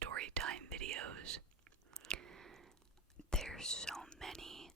Storytime videos. There's so many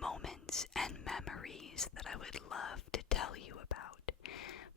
moments and memories that I would love to tell you about,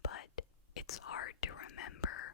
but it's hard to remember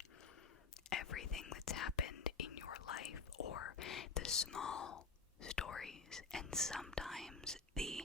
everything that's happened in your life or the small stories, and sometimes the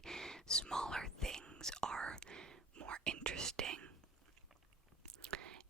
smaller things are more interesting.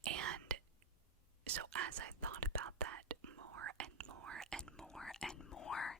And so as I thought about that more and more and more and more,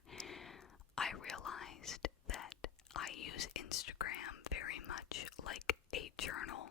I realized that I use Instagram very much like a journal.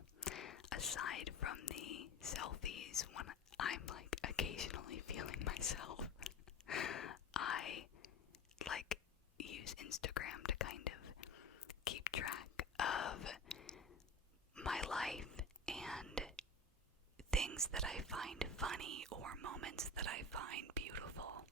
Aside from the selfies when I'm like occasionally feeling myself, I use Instagram to kind of keep track of my life and things that I find funny or moments that I find beautiful.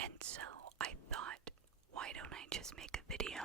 And so I thought, why don't I just make a video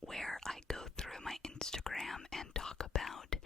where I go through my Instagram and talk about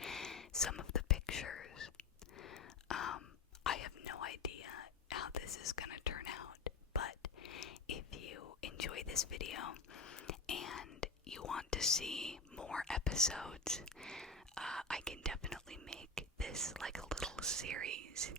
some of the pictures. I have no idea how this is gonna turn out, but if you enjoy this video and you want to see more episodes, I can definitely make this like a little series,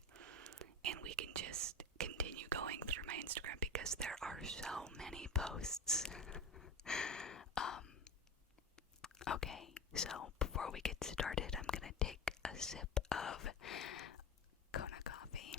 and we can just continue going through my Instagram because there are so many posts. Okay, so before we get started, I'm gonna take a sip of Kona coffee.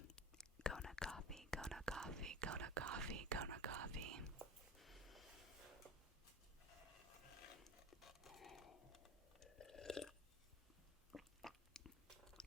Kona coffee, Kona coffee, Kona coffee, Kona coffee.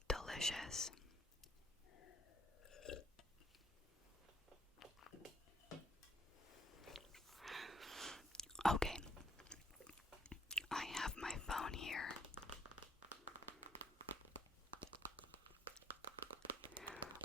Delicious. Okay, I have my phone here.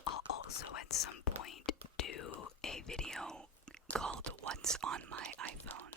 I'll also at some point do a video called What's on My iPhone,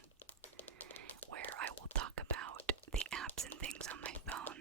where I will talk about the apps and things on my phone.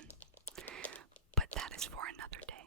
But that is for another day.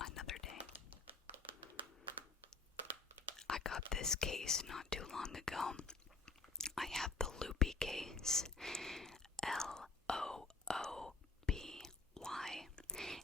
Another day. I got this case not too long ago. I have the Loopy case, Loopy,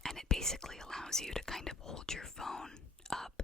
and it basically allows you to kind of hold your phone up.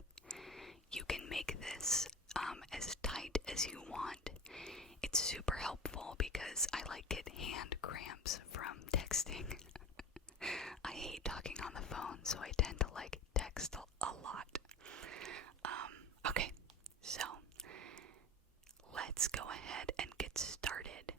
You can make this as tight as you want. It's super helpful because I get hand cramps from texting. I hate talking on the phone, so I tend to text a lot. Okay, so let's go ahead and get started.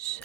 So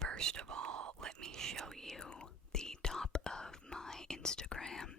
first of all, let me show you the top of my Instagram.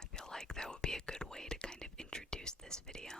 I feel like that would be a good way to kind of introduce this video.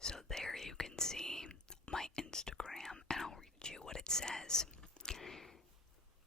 So there you can see my Instagram, and I'll read you what it says.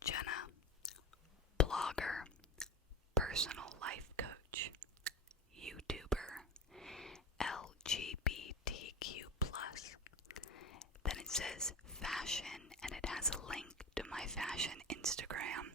Jenna, blogger, personal life coach, YouTuber, LGBTQ+. Then it says fashion, and it has a link to my fashion Instagram.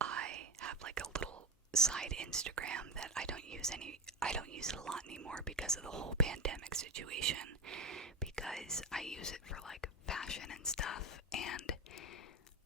I have a little side Instagram that I don't use it a lot anymore because of the whole pandemic situation, because I use it for fashion and stuff, and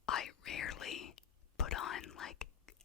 I rarely put on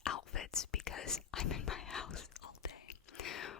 outfits because I'm in my house all day.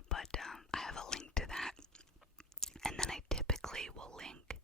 But I have a link to that, and then I typically will link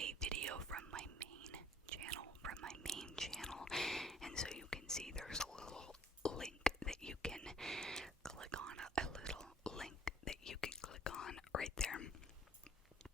a video from my main channel, and so you can see there's a little link that you can click on, right there.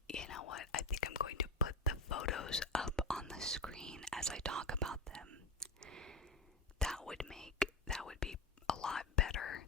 You know what, I think I'm going to put the photos up on the screen as I talk about them. That would be a lot better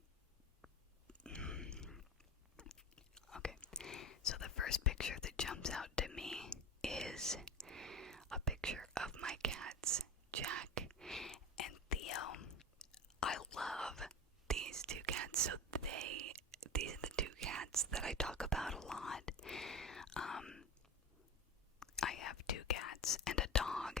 cats and a dog.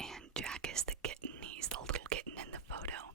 And Jack is the kitten. He's the little kitten in the photo.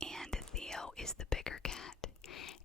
And Theo is the bigger cat.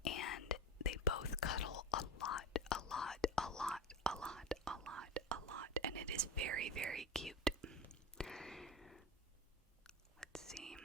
And they both cuddle a lot, a lot, a lot, a lot, a lot, a lot. And it is very, very cute. Let's see.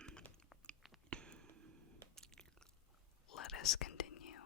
Let us continue.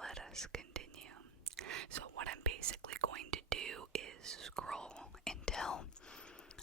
Let us continue. So what I'm basically going to do is scroll until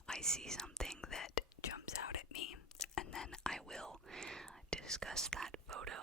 I see something that jumps out at me, and then I will discuss that photo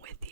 with you.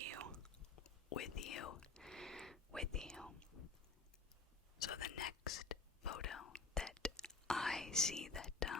So the next photo that I see that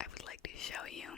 I would like to show you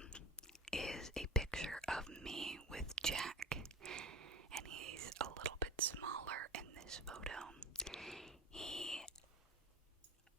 is a picture of me with Jack, and he's a little bit smaller in this photo.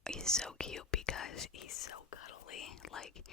He's so cute because he's so cuddly. Like,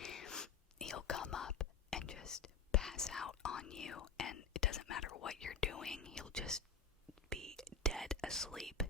he'll come up and just pass out on you, and it doesn't matter what you're doing, he'll just be dead asleep.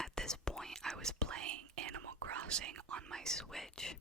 At this point, I was playing Animal Crossing on my Switch.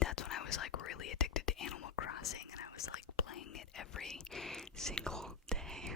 That's when I was like really addicted to Animal Crossing, and I was like playing it every single day.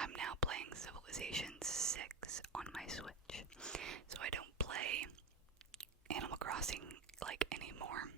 I'm now playing Civilization 6 on my Switch, so I don't play Animal Crossing like anymore.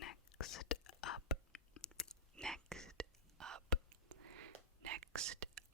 Next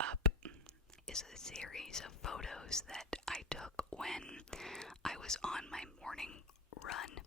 up is a series of photos that I took when I was on my morning run.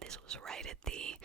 This was right at the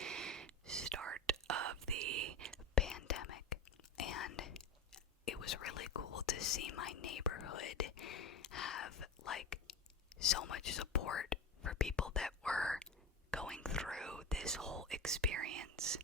start of the pandemic, and it was really cool to see my neighborhood have like so much support for people that were going through this whole experience.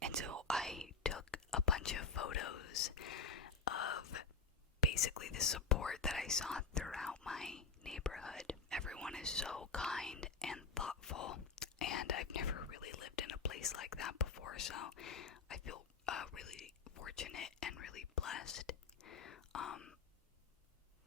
And so I took a bunch of photos of basically the support that I saw throughout my neighborhood. Everyone is so kind and thoughtful, and I've never really lived in a place like that before, so I feel really fortunate and really blessed.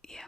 Yeah.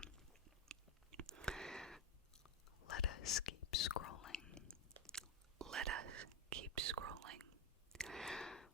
Let us keep scrolling.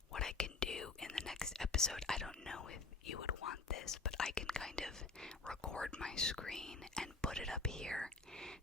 What I can do in the next episode, I don't know if you would want this, but I can kind of record my screen and put it up here.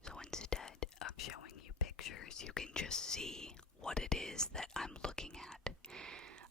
So instead of showing you pictures, you can just see what it is that I'm looking at.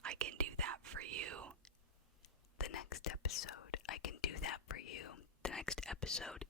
I can do that for you the next episode.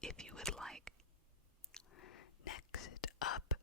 If you would like. Next up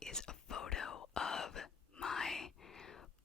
is a photo of my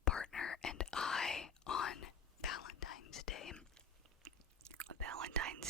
partner and I on Valentine's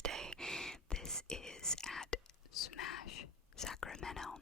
Day. This is at Smash, Sacramento.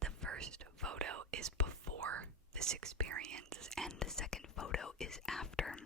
The first photo is before this experience, and the second photo is after.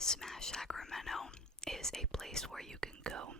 Smash, Sacramento is a place where you can go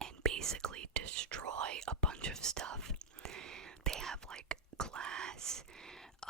and basically destroy a bunch of stuff. They have like glass,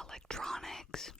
electronics,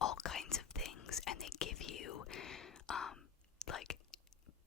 all kinds of things, and they give you like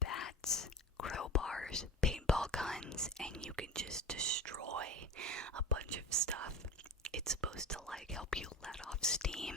bats, crowbars, paintball guns, and you can just destroy a bunch of stuff. It's supposed to like help you let off steam,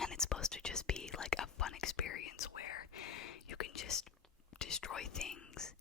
and it's supposed to just be like a fun experience where you can just destroy things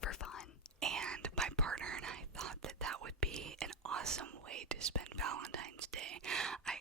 for fun. And my partner and I thought that that would be an awesome way to spend Valentine's Day. I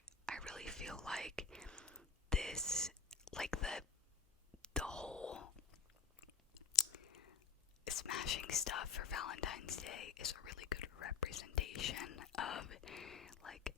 really feel like this, like the whole smashing stuff for Valentine's Day is a really good representation of like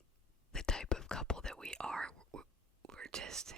the type of couple that we are. We're just,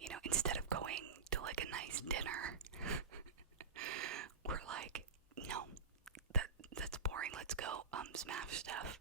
you know, instead of going to like a nice dinner, we're like, no, that's boring, let's go smash stuff.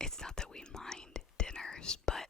It's not that we mind dinners, but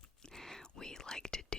we like to do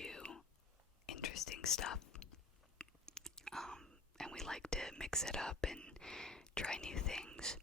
interesting stuff. like to mix it up and try new things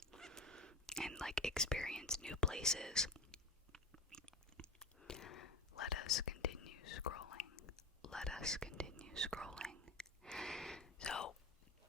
and like experience new places. Let us continue scrolling. Let us continue scrolling. So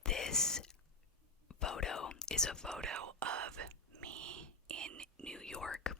this photo is a photo of me in New York.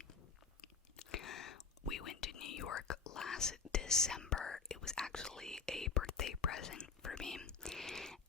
We went to New York last December. It was actually a birthday present for me.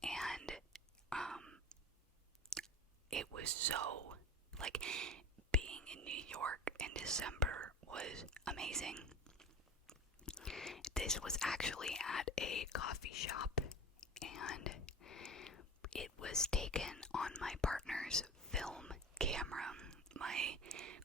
And it was so, like, being in New York in December was amazing. This was actually at a coffee shop, and it was taken on my partner's film camera. My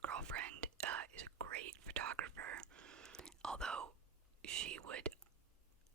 girlfriend is a great photographer, although she would,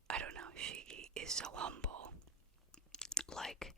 I don't know, she is so humble. Like,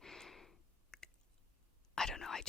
I don't know, I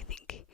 think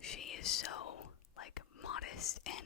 she is so, like, modest and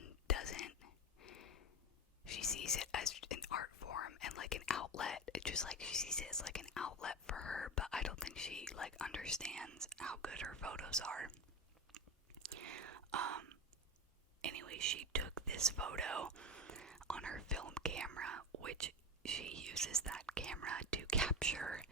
she sees it as an art form and like an outlet. It's just like she sees it as like an outlet for her, but I don't think she like understands how good her photos are. Anyway, she took this photo on her film camera, which she uses that camera to capture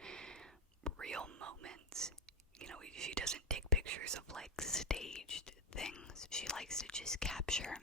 real moments. You know, she doesn't take pictures of like staged things. She likes to just capture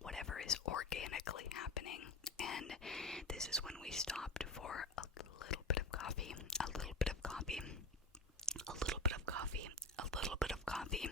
whatever is organically happening. And this is when we stopped for a little bit of coffee, a little bit of coffee, a little bit of coffee, a little bit of coffee.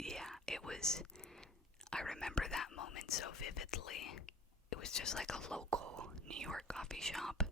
Yeah, it was, I remember that moment so vividly. It was just like a local New York coffee shop.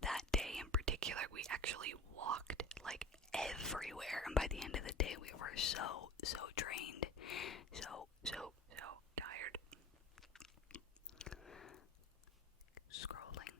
That day in particular, we actually walked like everywhere, and by the end of the day, we were so drained, so tired. Scrolling.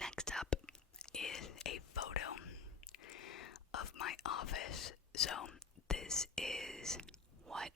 Next up is a photo of my office. So this is what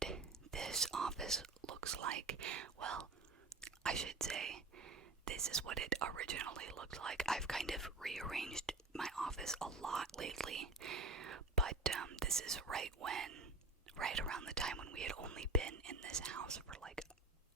this office looks like. Well, I should say this is what it originally looked like. I've kind of rearranged my office a lot lately, but this is right around the time when we had only been in this house for like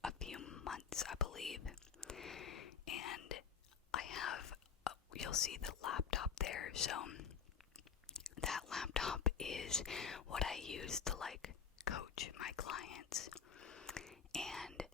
a few months, I believe. And I have, you'll see the laptop there, so that laptop is what I use to like coach my clients, and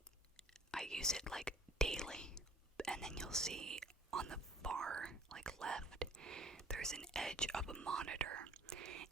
I use it like daily. And then you'll see on the far like left, there's an edge of a monitor,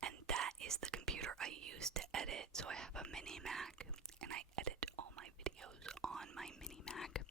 and that is the computer I use to edit. So I have a mini Mac, and I edit all my videos on my mini Mac.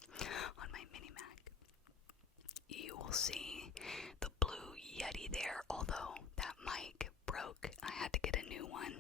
You will see the blue Yeti there, although that mic broke. I had to get a new one.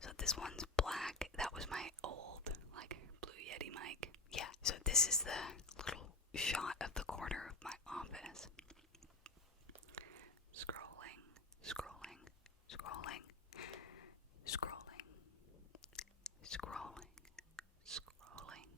So this one's black. That was my old like blue Yeti mic. Yeah, so this is the little shot of the corner of my office. Scrolling, scrolling, scrolling, scrolling, scrolling, scrolling,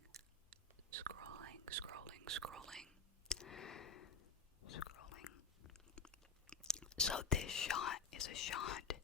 scrolling, scrolling, scrolling, scrolling. So this shot is a shot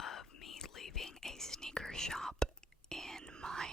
of me leaving a sneaker shop in my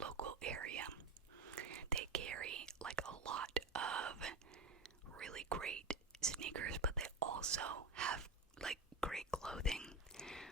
local area. They carry like a lot of really great sneakers, but they also have like great clothing.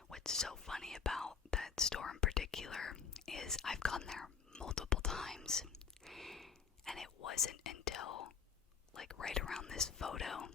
What's so funny about that store in particular is I've gone there multiple times, and it wasn't until like right around this photo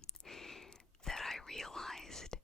that I realized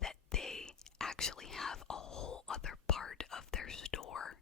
that they actually have a whole other part of their store.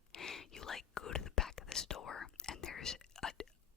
You like go to the back of the store, and there's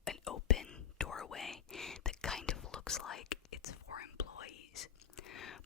an open doorway that kind of looks like it's for employees,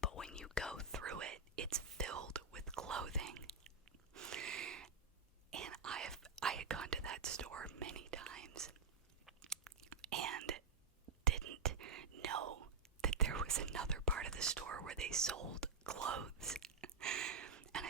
but when you go through it, it's filled with clothing. And I had gone to that store many times and didn't know that there was another part of the store where they sold clothes.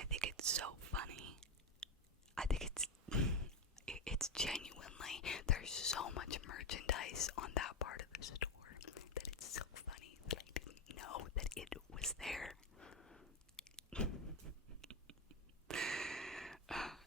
I think it's so funny. I think it's genuinely, there's so much merchandise on that part of the store that it's so funny that I didn't know that it was there.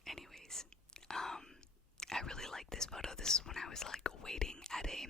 Anyways, I really like this photo. This is when I was like waiting at a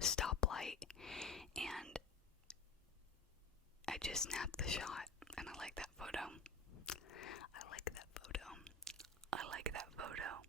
stoplight and I just snapped the shot, and I like that photo. I like that photo. I like that photo.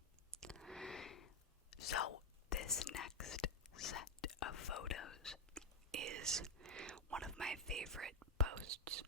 So this next set of photos is one of my favorite posts.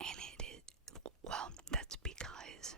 And it is, well, that's because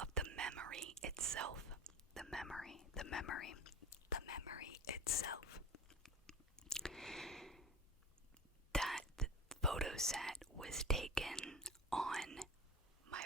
of the memory itself. The memory itself. That photo set was taken on my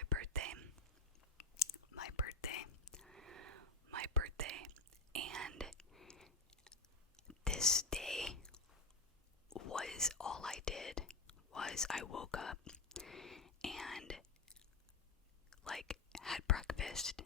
birthday, and this day was, all I did was I woke up and like had breakfast,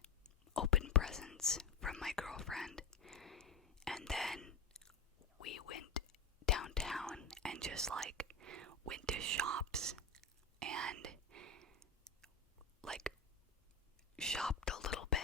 opened presents from my girlfriend, and then we went downtown and just like went to shops and like shopped a little bit.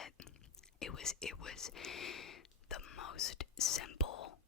It was the most simple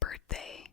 birthday,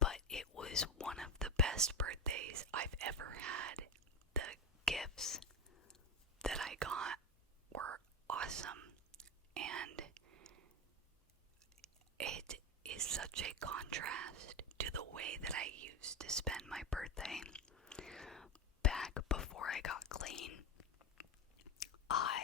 but it was one of the best birthdays I've ever had. The gifts that I got were awesome, and it is such a contrast to the way that I used to spend my birthday. Back before I got clean, I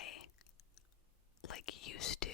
used to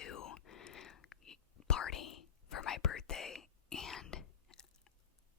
party for my birthday, and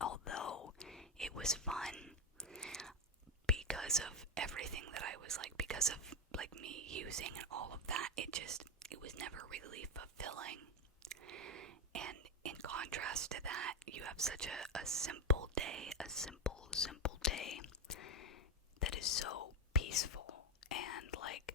although it was fun because of everything that I was like, because of like me using and all of that, it was never really fulfilling. And in contrast to that, you have such a simple day, a simple day that is so peaceful and like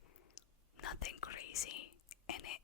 nothing crazy, and it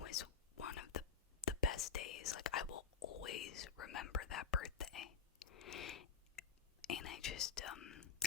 was one of the best days. Like, I will always remember that birthday, and I just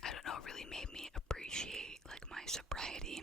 I don't know, it really made me appreciate like my sobriety.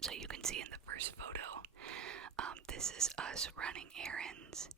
So you can see in the first photo, this is us running errands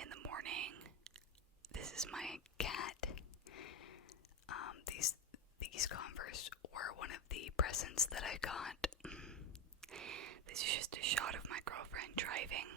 in the morning. This is my cat. These Converse were one of the presents that I got. This is just a shot of my girlfriend driving.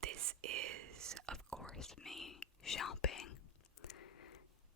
This is, of course, me shopping.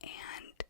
And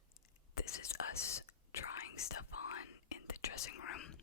this is us trying stuff on in the dressing room.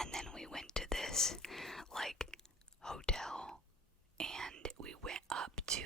And then we went to this, like, hotel. And we went up to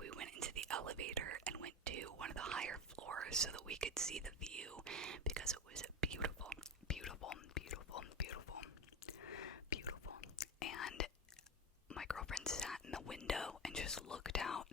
we went into the elevator and went to one of the higher floors so that we could see the view, because it was beautiful. And my girlfriend sat in the window and just looked out,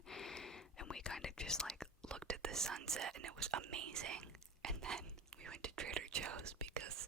and we kind of just like looked at the sunset, and it was amazing. And then we went to Trader Joe's because,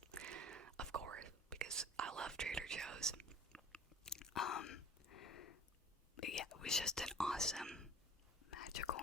of course, because I love Trader Joe's. Yeah, it was just an awesome, magical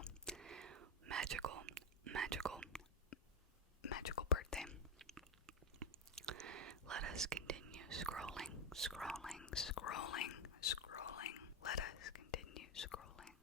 birthday. Let us continue scrolling. Let us continue scrolling.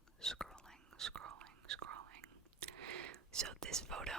So this photo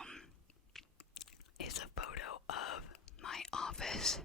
is a photo of my office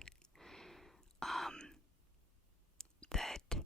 that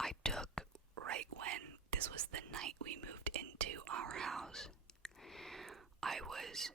I took right when this was the night we moved into our house. I was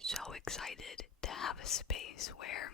so excited to have a space where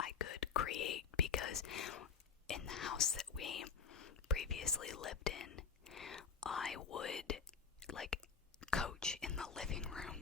I could create, because in the house that we previously lived in, I would like coach in the living room,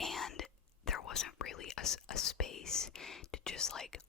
and there wasn't really a space to just like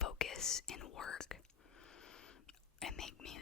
focus and work and make me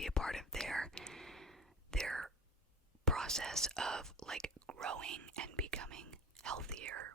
be a part of their process of like growing and becoming healthier.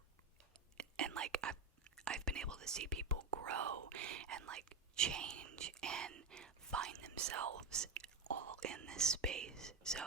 And like I've been able to see people grow and like change and find themselves all in this space. So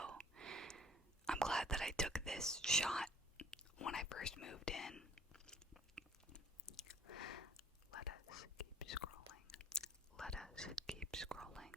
I'm glad that I took this shot when I first moved in. Let us keep scrolling. Let us keep scrolling.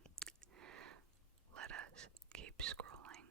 Let us keep scrolling.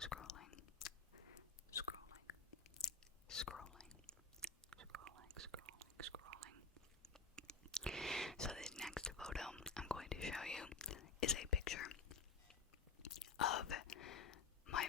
Scrolling. Scrolling. Scrolling. Scrolling. Scrolling. Scrolling. So the next photo I'm going to show you is a picture of my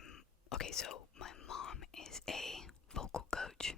mom is a vocal coach,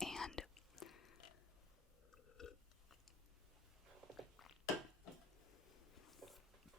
and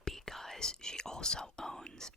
because she also owns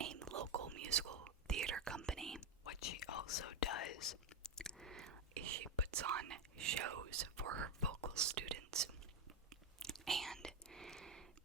a local musical theater company, what she also does is she puts on shows for her vocal students, and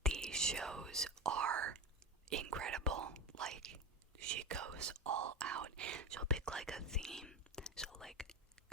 these shows are incredible. Like, she goes all out. She'll pick like a theme, so like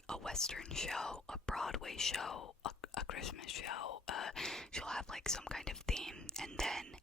a Western show, a Broadway show, a Christmas show. She'll have like some kind of theme, and then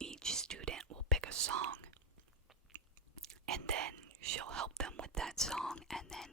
each student will pick a song, and then she'll help them with that song, and then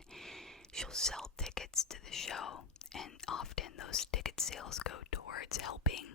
she'll sell tickets to the show, and often those ticket sales go towards helping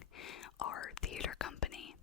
our theater company,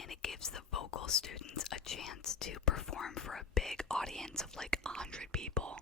and it gives the vocal students a chance to perform for a big audience of like 100 people.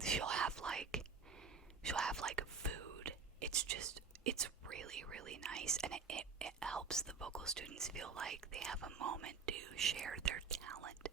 She'll have like food. It's really, really nice, and it helps the vocal students feel like they have a moment to share their talent.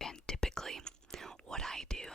And typically what I do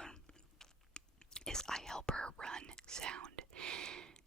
is I help her run sound.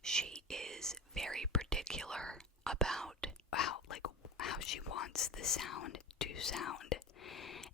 She is very particular about how she wants the sound to sound,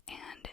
and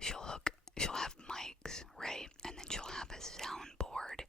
she'll have mics, right? And then she'll have a soundboard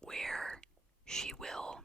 where she will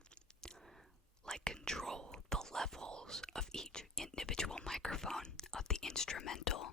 like control the levels of each individual microphone of the instrumental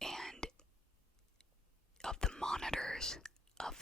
and of the monitors of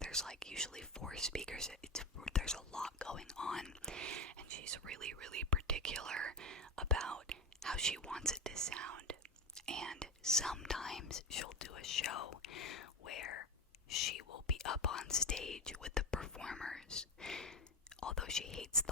there's like usually 4 speakers. There's a lot going on, and she's really, really particular about how she wants it to sound. And sometimes she'll do a show where she will be up on stage with the performers. Although she hates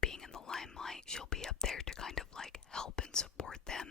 being in the limelight, she'll be up there to kind of like help and support them.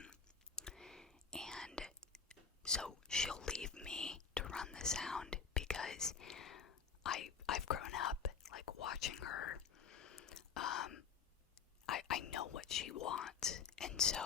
And so she'll leave me to run the sound because I've grown up like watching her. I know what she wants, and so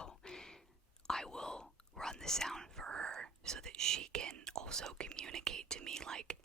I will run the sound for her so that she can also communicate to me, like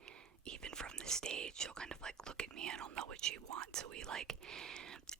even from the stage. She'll kind of like look at me and I'll know what she wants. So we like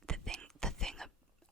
the thing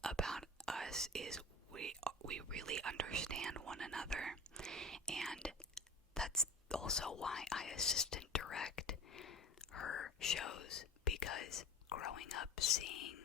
about us is we really understand one another, and that's also why I assistant direct her shows, because growing up seeing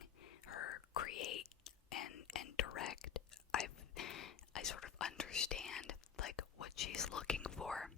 her create and direct, I sort of understand like what she's looking for,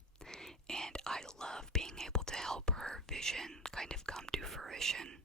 and I love being able to help her vision kind of come to fruition.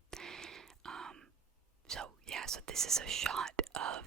So this is a shot of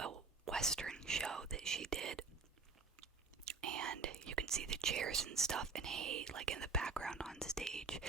a Western show that she did, and you can see the chairs and stuff and hay like in the background on stage,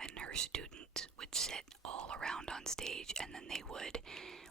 and her students would sit all around on stage, and then they would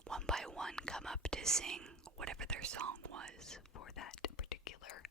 one by one come up to sing whatever their song was for that particular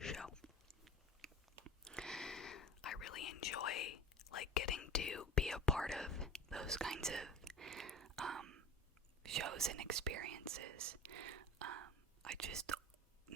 show. I really enjoy like getting to be a part of those kinds of shows and experiences.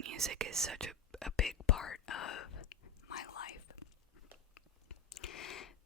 Music is such a big part of my life.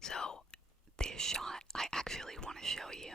So this shot, I actually want to show you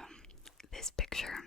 this picture.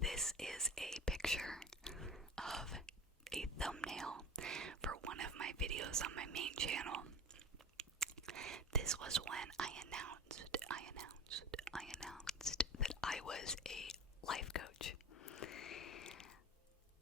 This is a picture of a thumbnail for one of my videos on my main channel. This was when I announced announced that I was a life coach.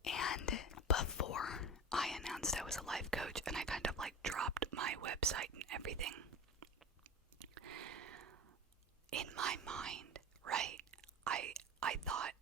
And before I announced I was a life coach and I kind of like dropped my website and everything, in my mind, right, I thought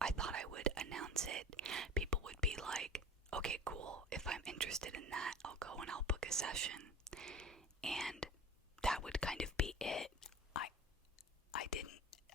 I thought I would announce it. People would be like, okay, cool. If I'm interested in that, I'll go and I'll book a session. And that would kind of be it.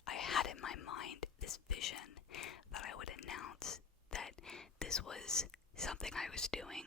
I had in my mind this vision that I would announce that this was something I was doing,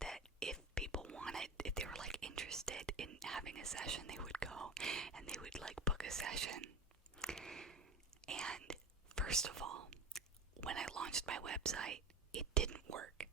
that if people wanted, if they were like interested in having a session, they would go and they would like book a session. And first of all, when I launched my website, it didn't work.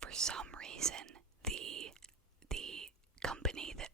For some reason, the company that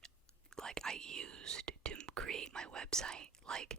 like I used to create my website like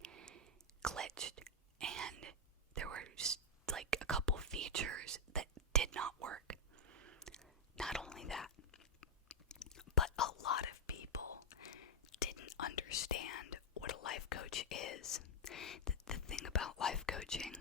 glitched, and there were just like a couple features that did not work. Not only that, but a lot of people didn't understand what a life coach is. The thing about life coaching,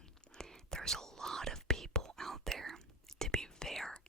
there's a lot of people out there, to be fair,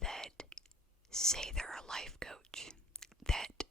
that say they're a life coach, that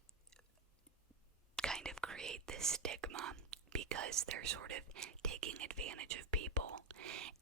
kind of create this stigma because they're sort of taking advantage of people,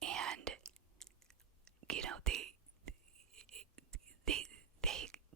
and you know, they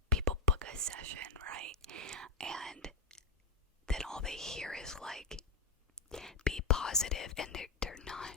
people book a session, right, and then all they hear is like, be positive, and they're not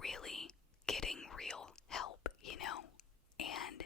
really getting real help, you know, and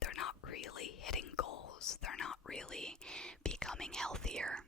they're not really hitting goals, they're not really becoming healthier.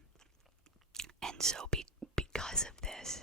And so because of this,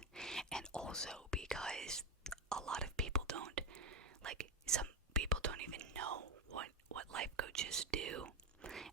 and also because a lot of people don't, like some people don't even know what life coaches do,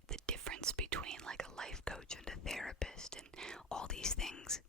the difference between like a life coach and a therapist and all these things.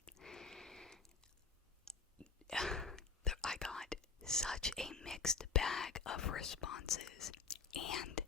I got such a mixed bag of responses, and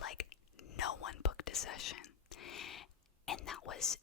like no one booked a session, and that was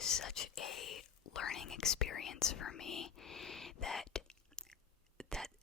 such a learning experience for me that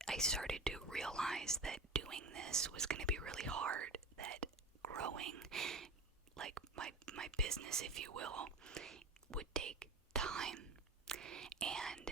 I started to realize that doing this was going to be really hard, that growing like my business, if you will, would take time, and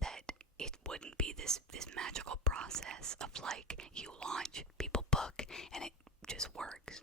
that it wouldn't be this magical process of like you launch, people book, and it just works.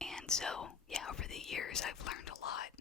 And so yeah, over the years I've learned a lot,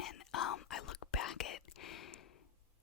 and I look back at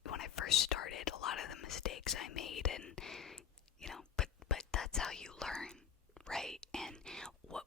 when I first started, a lot of the mistakes I made, and you know, but that's how you learn, right? And what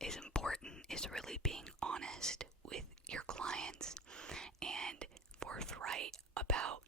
is important is really being honest with your clients and forthright about,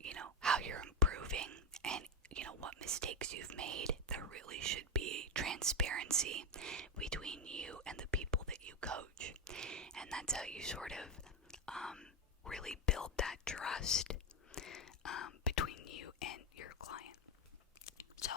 you know, how you're improving and, you know, what mistakes you've made. There really should be transparency between you and the people that you coach, and that's how you sort of really build that trust between you and your client. So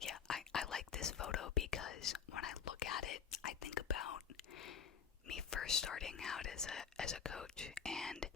yeah, I like this photo because when I look at it, I think about me first starting out as a coach, and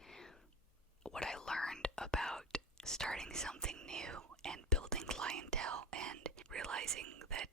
what I learned about starting something new and building clientele, and realizing that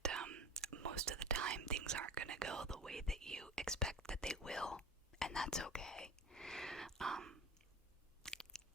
most of the time things aren't going to go the way that you expect that they will, and that's okay.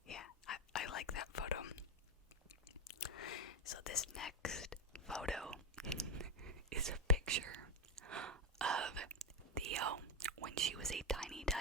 Yeah, I like that photo. So this next photo is a picture of Theo when she was a tiny kitten.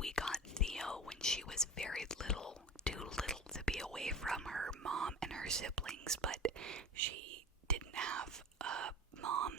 We got Theo when she was very little, too little to be away from her mom and her siblings, but she didn't have a mom.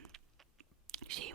She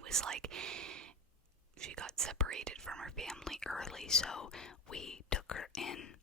got separated from her family early, so we took her in,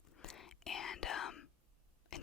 and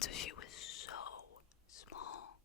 so she was so small,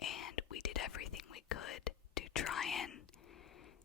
and we did everything we could to try and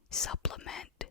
supplement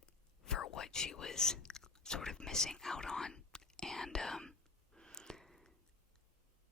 for what she was sort of missing out on. And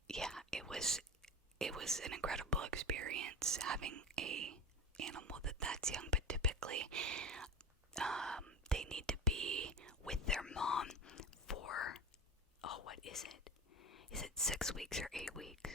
yeah, it was an incredible experience having a animal that's young, but typically basically they need to be with their mom for, oh, what is it? Is it 6 weeks or 8 weeks?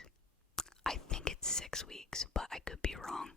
I think it's 6 weeks, but I could be wrong.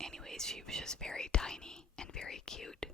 Anyways, she was just very tiny and very cute.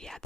Yeah,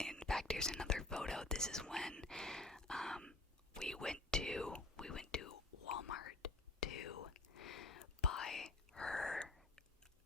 in fact, here's another photo. This is when we went to Walmart to buy her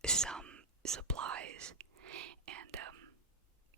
some supplies, and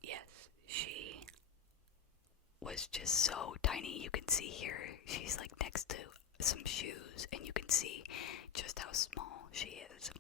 yes, she was just so tiny. You can see here, she's like next to some shoes, and you can see just how small she is.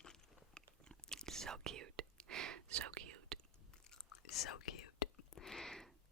So cute, so cute, so cute,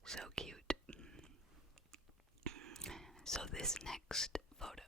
so cute. So this next photo,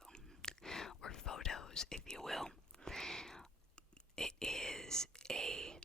or photos if you will, it is a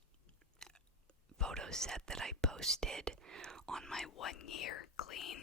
photo set that I posted on my 1 year clean.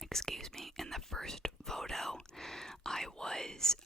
Excuse me. In the first photo, I was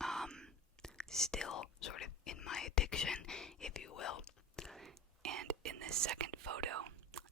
still sort of in my addiction, if you will. And in the second photo,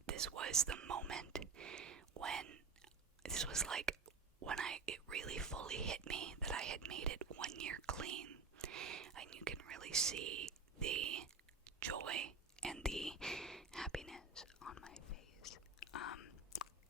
this was the moment when, this was like when it really fully hit me that I had made it 1 year clean. And you can really see the joy and the happiness on my face,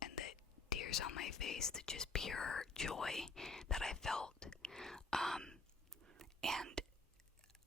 and the tears on my face, the just pure joy that I felt. And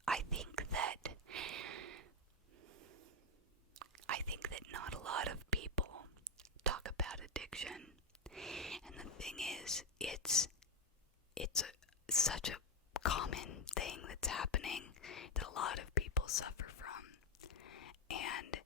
I think that not a lot of people talk about addiction. And the thing is, it's such a common thing that's happening that a lot of people suffer from. And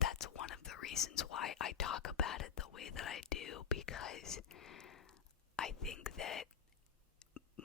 that's one of the reasons why I talk about it the way that I do, because I think that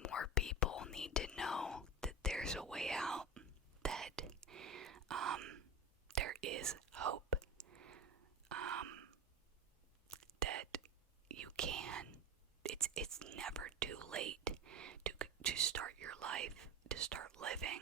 more people need to know that there's a way out, that there is hope, that you can. It's never too late to start your life, to start living,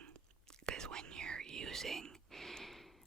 because when you're using,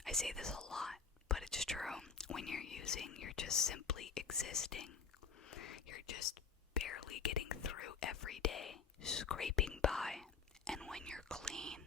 I say this a lot, but it's true, when you're using, you're just simply existing. You're just barely getting through every day, scraping by. And when you're clean,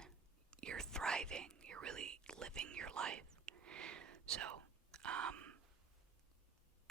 you're thriving, you're really living your life. So,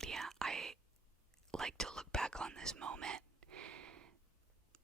yeah, I like to look back on this moment.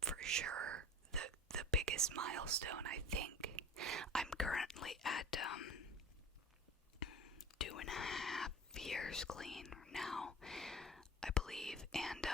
For sure, the biggest milestone, I think. I'm currently at 2.5 years clean now, I believe, and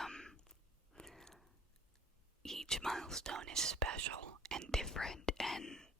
each milestone is special and different,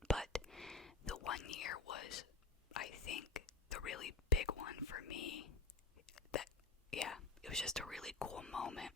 but the 1 year was, I think, the really big one for me. That, yeah, it was just a really cool moment.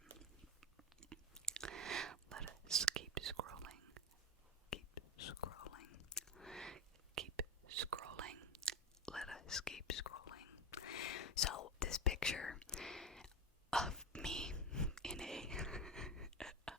Let us keep scrolling, keep scrolling, keep scrolling, let us keep scrolling. So this picture of me in a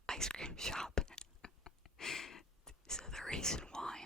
ice cream shop. So the reason why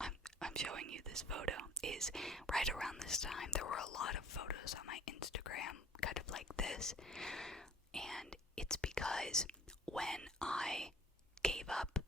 I'm showing you this photo is right around this time there were a lot of photos on my Instagram kind of like this, and it's because when I gave up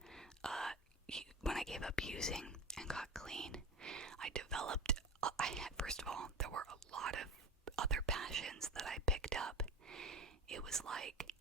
using and got clean, I developed, first of all, there were a lot of other passions that I picked up. It was like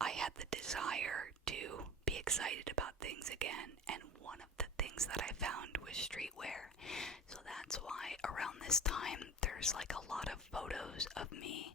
I had the desire to be excited about things again, and one of the things that I found was streetwear. So that's why around this time there's like a lot of photos of me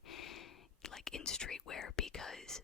like in streetwear, because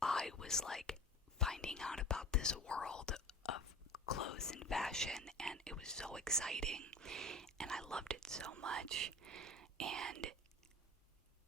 I was like finding out about this world of clothes and fashion, and it was so exciting, and I loved it so much. And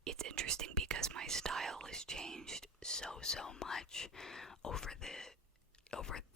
it's interesting because my style has changed so much over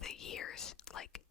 the years. Like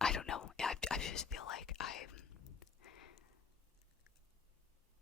I don't know. I just feel like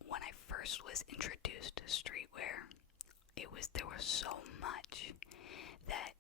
when I first was introduced to streetwear, there were was so much that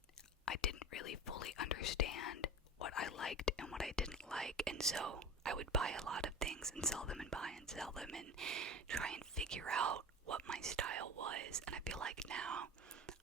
I didn't really fully understand what I liked and what I didn't like, and so I would buy a lot of things and sell them and buy and sell them and try and figure out what my style was. And I feel like now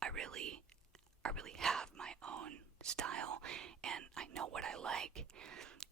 I really have my own style, and I know what I like,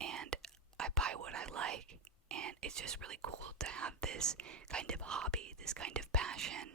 and I buy what I like, and it's just really cool to have this kind of hobby, this kind of passion,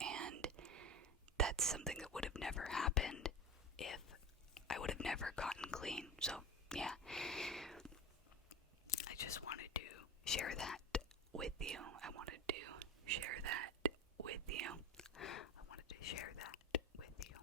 and that's something that would have never happened if I would have never gotten clean. So yeah, I just wanted to share that with you. I wanted to share that with you. I wanted to share that with you.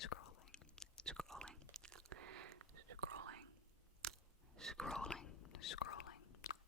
Scrolling, scrolling, scrolling, scrolling,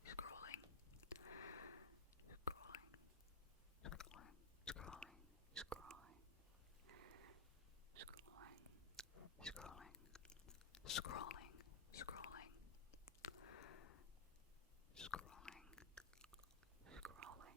scrolling, scrolling, scrolling, scrolling, scrolling, scrolling, scrolling, scrolling, scrolling, scrolling, scrolling, scrolling, scrolling,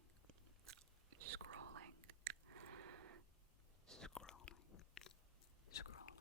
scrolling, scrolling,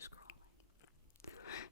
scrolling.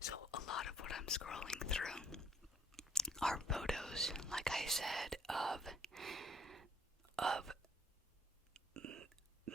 So a lot of what I'm scrolling through are photos, like I said, of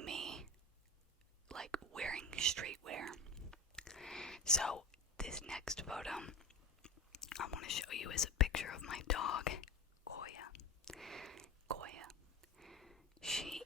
me like wearing streetwear. So this next photo I want to show you is a picture of my dog, Goya. Goya. She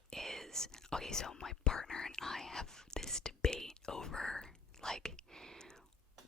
is, okay, so my partner and I have this debate over, like,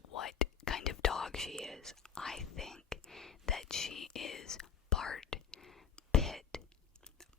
what kind of dog she is. I think that she is part pit,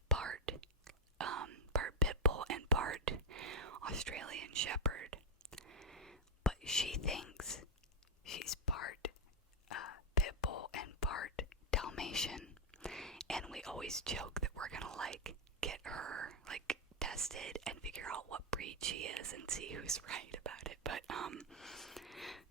part pit bull and part Australian Shepherd. But she thinks she's part pit bull and part Dalmatian. And we always joke that we're gonna like get her like tested and figure out what breed she is and see who's right about it. But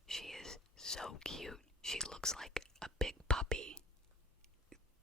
she is so cute. She looks like a big puppy.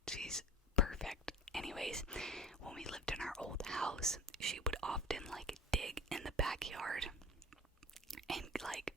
She's perfect. Anyways, when we lived in our old house, she would often like dig in the backyard, and like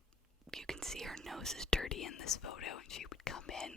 you can see her nose is dirty in this photo, and she would come in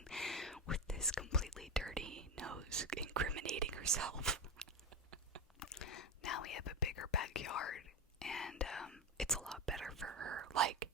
with this completely dirty nose, incriminating herself. Now we have a bigger backyard, and it's a lot better for her. Like,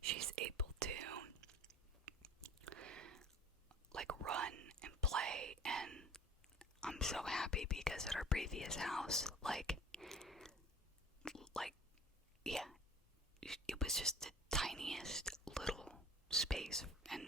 she's able to like run and play, and I'm so happy because at our previous house, like yeah, it was just the tiniest little space, and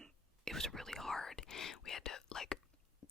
it was really hard. We had to like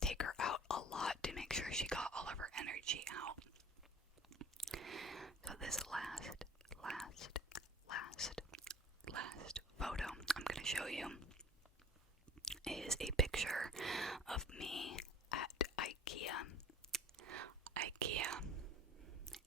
take her out a lot to make sure she got all of her energy out. So this last photo I'm gonna show you is a picture of me at IKEA,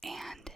and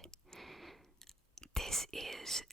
this is,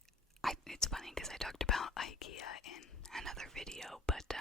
it's funny because I talked about IKEA in another video, but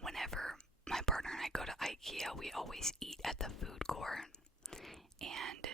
whenever my partner and I go to IKEA, we always eat at the food court, and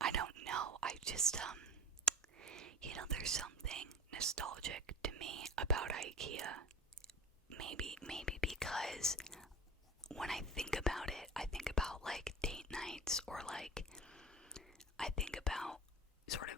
I don't know, I just, there's something nostalgic to me about IKEA, maybe because when I think about it, I think about like date nights, or like I think about sort of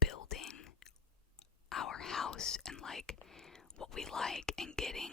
building our house and like what we like and getting,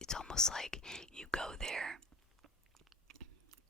it's almost like you go there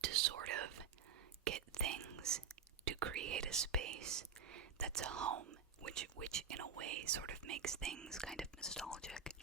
to sort of get things to create a space that's a home, which in a way sort of makes things kind of nostalgic.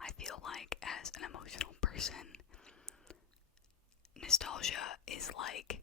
I feel like as an emotional person, nostalgia is like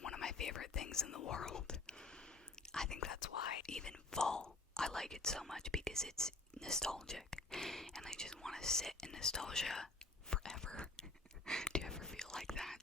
one of my favorite things in the world. I think that's why even fall, I like it so much, because it's nostalgic, and I just want to sit in nostalgia forever. Do you ever feel like that?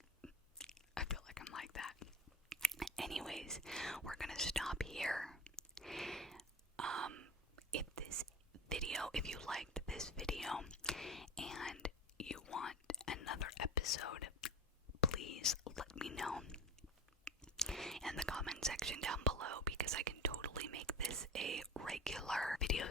I feel like I'm like that. Anyways, we're gonna stop here. If you liked this video and you want another episode, please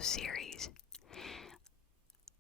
series.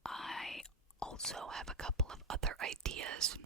I also have a couple of other ideas,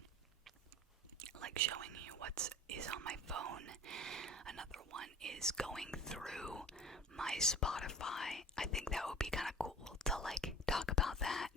like showing you what is on my phone. Another one is going through my Spotify. I think that would be kind of cool to like talk about that.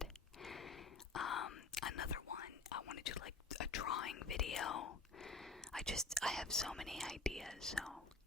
Another one, I want to do like a drawing video. I have so many ideas, so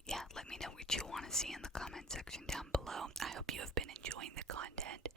yeah, let me know what you want to see in the comment section down below. I hope you have been enjoying the content.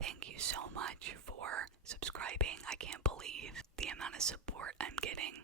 Thank you so much for subscribing. I can't believe the amount of support I'm getting.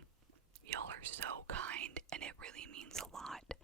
Y'all are so kind, and it really means a lot.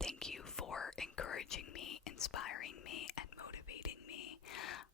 Thank you for encouraging me, inspiring me, and motivating me.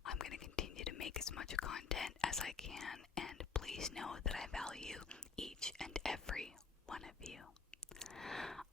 I'm going to continue to make as much content as I can, and please know that I value each and every one of you.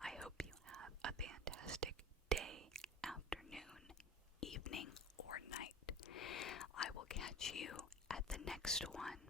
I hope you have a fantastic day, afternoon, evening, or night. I will catch you at the next one.